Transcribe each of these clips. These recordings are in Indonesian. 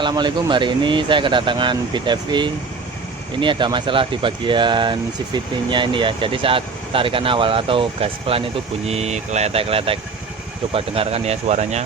Assalamualaikum. Hari ini saya kedatangan Beat FI. Ini ada masalah di bagian CVT-nya ini ya. Jadi saat tarikan awal atau gas pelan itu bunyi kletek-kletek. Coba dengarkan ya suaranya.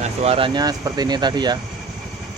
Nah, suaranya seperti ini tadi ya.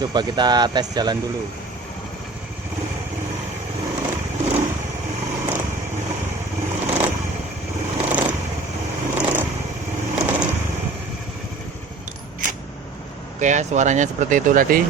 Coba kita tes jalan dulu. Oke ya, suaranya seperti itu tadi.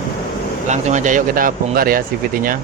Langsung aja yuk kita bongkar ya CVT-nya.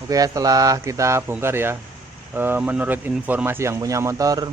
Oke ya, setelah kita bongkar ya, menurut informasi yang punya motor,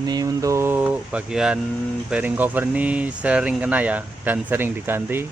ini untuk bagian bearing cover ini sering kena ya, dan sering diganti,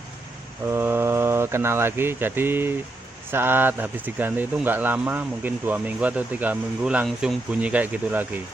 kena lagi. Jadi saat habis diganti itu nggak lama, mungkin 2 minggu atau 3 minggu langsung bunyi kayak gitu lagi.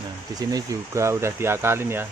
Nah, di sini juga udah diakalin ya,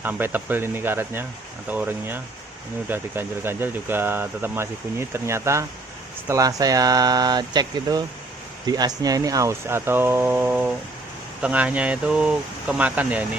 sampai tebel ini karetnya atau o-ringnya. Ini udah diganjel-ganjel juga tetap masih bunyi. Ternyata setelah saya cek itu di asnya ini aus atau tengahnya itu kemakan ya ini.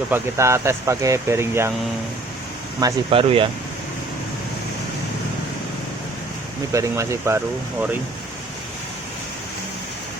Coba kita tes pakai bearing yang masih baru ya. Ini bearing masih baru ori.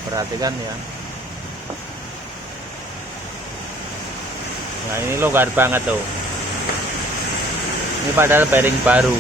Perhatikan ya. Nah, ini longgar banget tuh. Ini padahal bearing baru.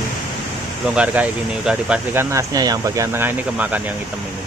Longgar kayak gini, udah dipastikan asnya yang bagian tengah ini kemakan yang hitam ini.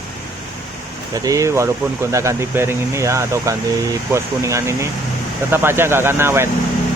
Jadi walaupun gonta-ganti bearing ini ya atau ganti bos kuningan ini, tetap aja nggak akan awet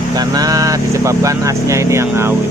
karena disebabkan asnya ini yang aus.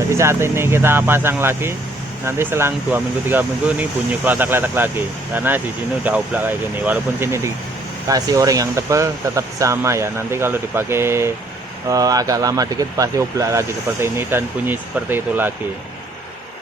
Jadi saat ini kita pasang lagi, nanti selang 2 minggu 3 minggu ini bunyi kletak-kletak lagi karena di sini udah oblak kayak gini. Walaupun sini dikasih o-ring yang tebal, tetap sama ya. Nanti kalau dipakai agak lama dikit pasti oblak lagi seperti ini dan bunyi seperti itu lagi.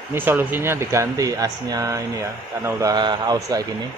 Ini solusinya diganti asnya ini ya, karena udah aus kayak gini.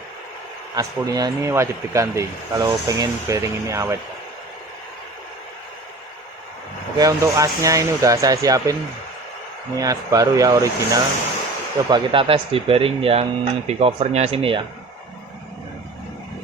As pulinya ini wajib diganti kalau pengen bearing ini awet. Oke, untuk asnya ini udah saya siapin. Ini as baru ya, original. Coba kita tes di bearing yang di covernya sini ya.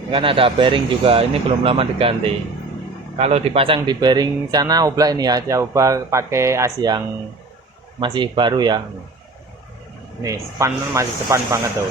Ini kan ada bearing juga, ini belum lama diganti. Kalau dipasang di bearing sana oblak ini ya, coba pakai as yang masih baru ya. Nih, span masih sepan banget tuh.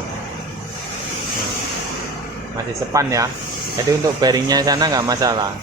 Masih sepan ya. Jadi untuk bearingnya sana nggak masalah,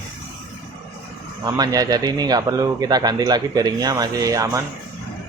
aman ya. Jadi ini nggak perlu kita ganti lagi, bearingnya masih aman.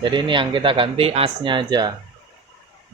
Jadi ini yang kita ganti asnya aja.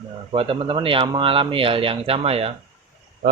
Nah, buat teman-teman yang mengalami hal yang sama ya,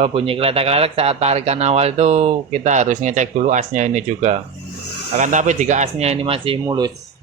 bunyi kletek-kletek saat tarikan awal itu kita harus ngecek dulu asnya ini juga. Akan tapi jika asnya ini masih mulus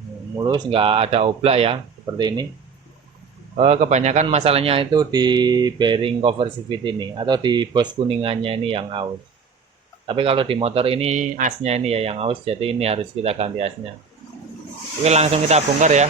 nggak ada oblak ya seperti ini, kebanyakan masalahnya itu di bearing cover CVT ini atau di bos kuningannya ini yang aus. Tapi kalau di motor ini asnya ini ya yang aus, jadi ini harus kita ganti asnya. Oke, langsung kita bongkar ya.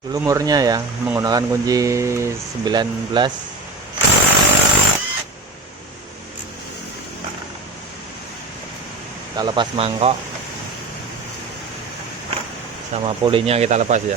Dulu murnya ya, menggunakan kunci 19. Kita lepas mangkok sama pulinya, kita lepas ya.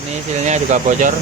Ini silnya juga bocor.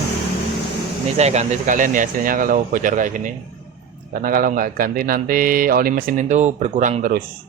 Ini saya ganti sekalian ya silnya kalau bocor kayak gini. Karena kalau nggak ganti nanti oli mesin itu berkurang terus.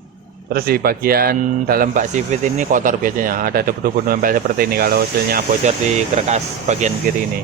Terus di bagian dalam bak CVT ini kotor biasanya, ada debu-debu nempel seperti ini kalau silnya bocor di kerkas bagian kiri ini.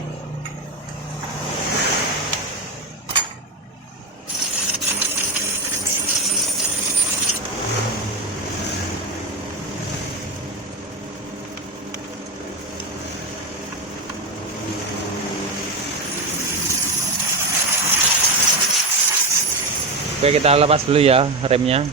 Oke, kita lepas dulu ya remnya.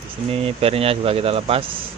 Di sini bernya juga kita lepas,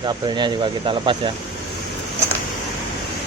kabelnya juga kita lepas ya.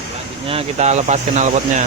Selanjutnya kita lepas knalpotnya.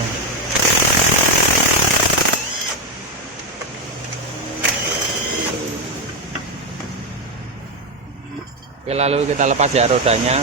Oke, lalu kita lepas ya rodanya.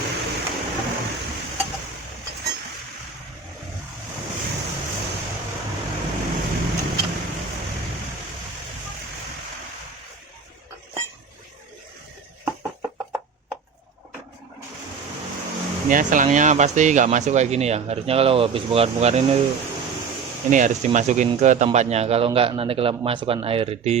Ini ya, selangnya pasti nggak masuk kayak gini ya. Harusnya kalau habis bongkar-bongkar ini harus dimasukin ke tempatnya. Kalau nggak nanti masukkan air di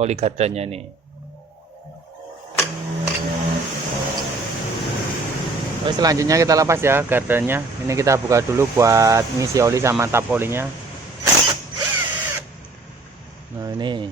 oli gardanya ini. Oke, selanjutnya kita lepas ya gardanya. Ini kita buka dulu buat ngisi oli sama tap olinya. Nah ini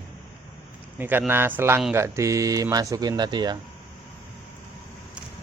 karena selang nggak dimasukin tadi ya,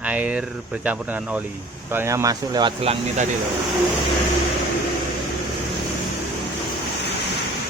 air bercampur dengan oli, soalnya masuk lewat selang ini tadi loh.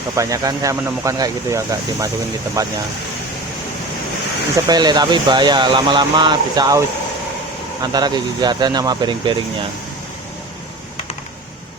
Kebanyakan saya menemukan kayak gitu ya, nggak dimasukin di tempatnya. Ini sepele tapi bahaya, lama-lama bisa aus antara gigi gardan sama bearing-bearingnya.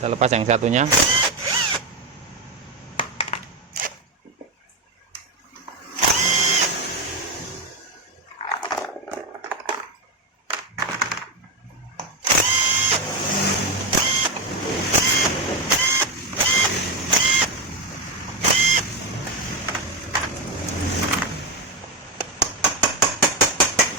Kita lepas yang satunya.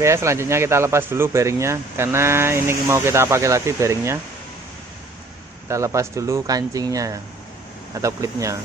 Oke, selanjutnya kita lepas dulu bearingnya, karena ini mau kita pakai lagi bearingnya. Kita lepas dulu kancingnya atau klipnya.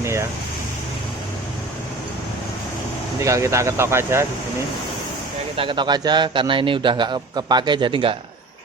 Ini ya. Ini kalau kita ketok aja di sini. Oke, kita ketok aja karena ini udah nggak kepake, jadi nggak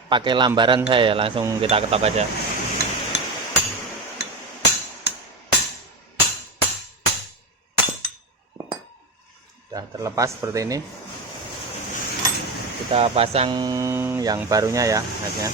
pakai lambaran saya, langsung kita ketok aja. Sudah terlepas seperti ini. Kita pasang yang barunya ya, akhirnya.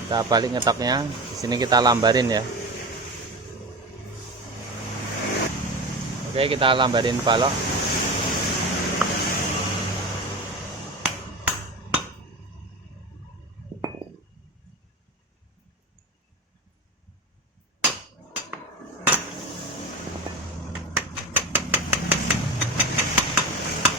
Kita balik ngetoknya. Di sini kita lambarin ya. Oke, kita lambarin balok.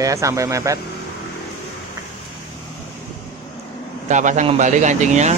Oke, sampai mepet. Kita pasang kembali kancingnya.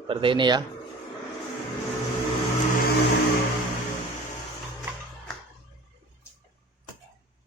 Seperti ini ya.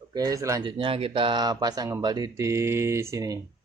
Oke, selanjutnya kita pasang kembali di sini.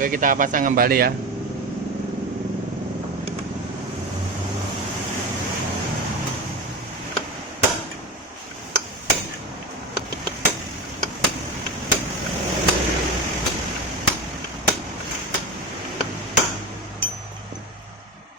Oke, kita pasang kembali ya.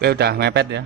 Oke, udah mepet ya.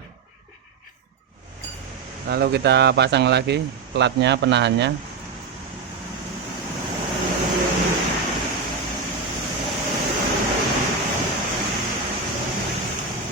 Lalu kita pasang lagi platnya, penahannya.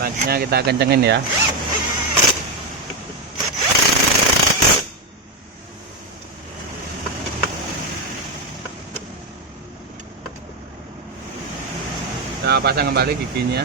Selanjutnya kita kencengin ya. Kita pasang kembali giginya.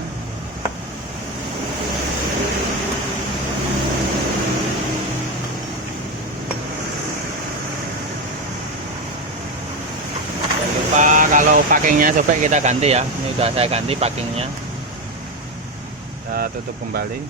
kalau packingnya coba kita ganti ya. Ini udah saya ganti packingnya. Kita tutup kembali.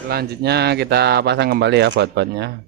Selanjutnya kita pasang kembali ya baut-bautnya.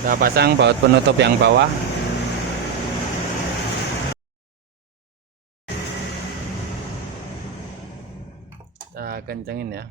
Kita pasang baut penutup yang bawah. Kita kencengin ya.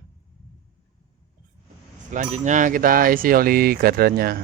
Selanjutnya kita isi oli gardannya.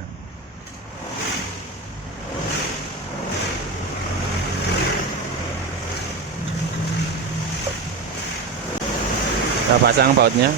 Kita pasang bautnya.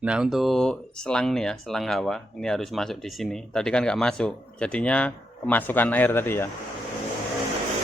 Nah, untuk selang nih ya, selang hawa ini harus masuk di sini. Tadi kan nggak masuk, jadinya kemasukan air tadi ya.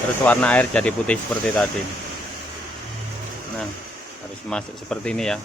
Terus warna air jadi putih seperti tadi. Nah, harus masuk seperti ini ya.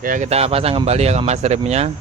Oke, kita pasang kembali ya kampas remnya.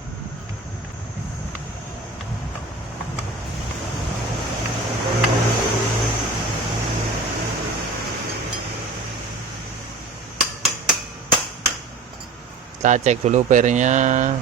Kita cek dulu pernya,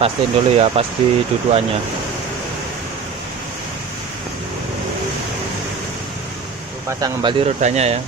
pastiin dulu ya pas di dudukannya. Pasang kembali rodanya ya.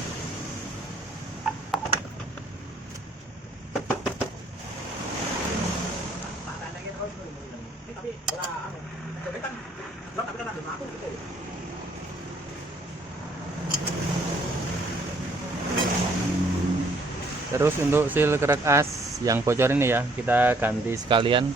Terus untuk seal kerak as yang bocor ini ya, kita ganti sekalian.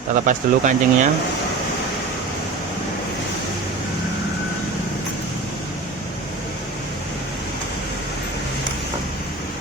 Kita lepas dulu kancingnya.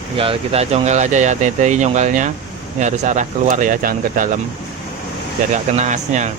Tinggal kita congkel aja ya, TTI nyongkelnya. Ini harus arah keluar ya, jangan ke dalam, biar gak kena asnya.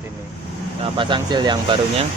Ini kita pasang seal yang barunya.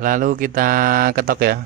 Lalu kita ketok ya.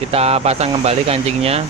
Kita pasang kembali kancingnya.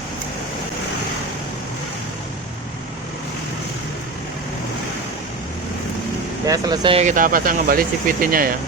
Ya, selesai kita pasang kembali CVT-nya ya.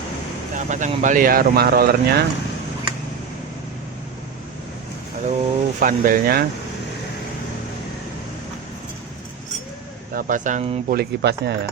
Kita pasang kembali ya rumah rollernya. Lalu fan belnya. Kita pasang puli kipasnya ya.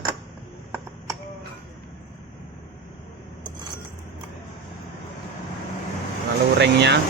Lalu ringnya.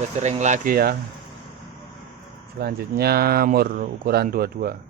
Terus ring lagi ya. Selanjutnya mur ukuran 22.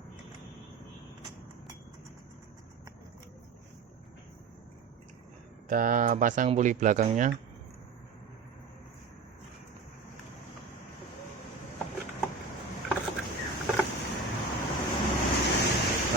Kita pasang puli belakangnya.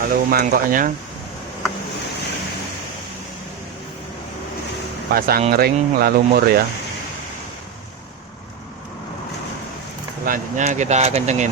Lalu mangkoknya. Pasang ring lalu mur ya. Selanjutnya kita kencengin.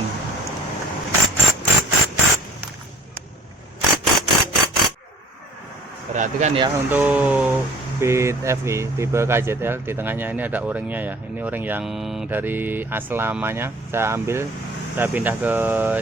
Perhatikan ya, untuk Beat FI tipe KZL di tengahnya ini ada o-ringnya ya. Ini o-ring yang dari as lamanya saya ambil, saya pindah ke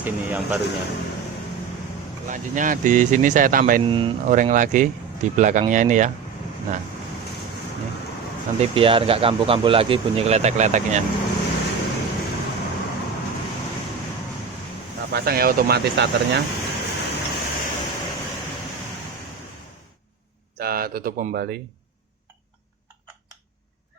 sini yang barunya. Selanjutnya di sini saya tambahin o-ring lagi di belakangnya ini ya. Nah, ini. Nanti biar nggak kambuh-kambuh lagi bunyi kletek-kleteknya. Kita pasang ya otomatis starternya. Kita tutup kembali.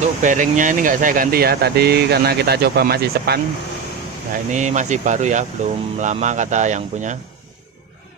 Untuk bearingnya ini nggak saya ganti ya, tadi karena kita coba masih sepan. Nah ini masih baru ya, belum lama kata yang punya.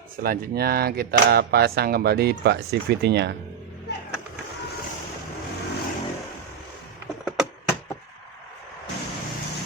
Selanjutnya kita pasang kembali bak CVT-nya.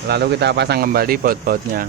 Lalu kita pasang kembali baut-bautnya.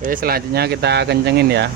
Oke, selanjutnya kita kencengin ya.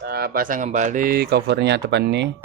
Kita pasang kembali covernya depan ini.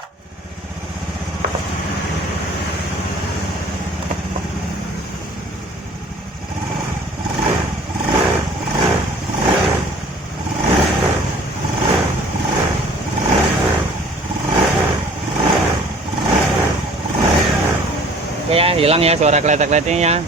Oke ya, hilang ya suara kletek-kleteknya.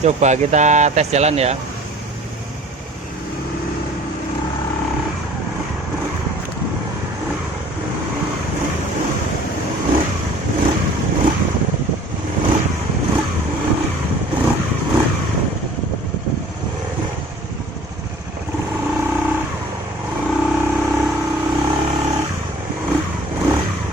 Coba kita tes jalan ya.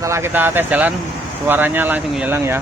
Setelah kita tes jalan, suaranya langsung hilang ya.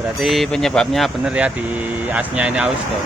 Berarti penyebabnya bener ya, di asnya ini aus tuh.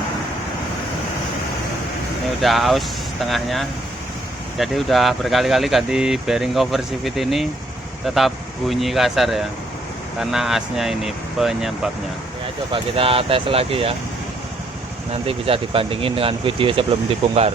Ini udah aus tengahnya. Jadi udah berkali-kali ganti bearing cover CVT ini tetap bunyi kasar ya, karena asnya ini penyebabnya. Ya coba kita tes lagi ya. Nanti bisa dibandingin dengan video sebelum dibongkar.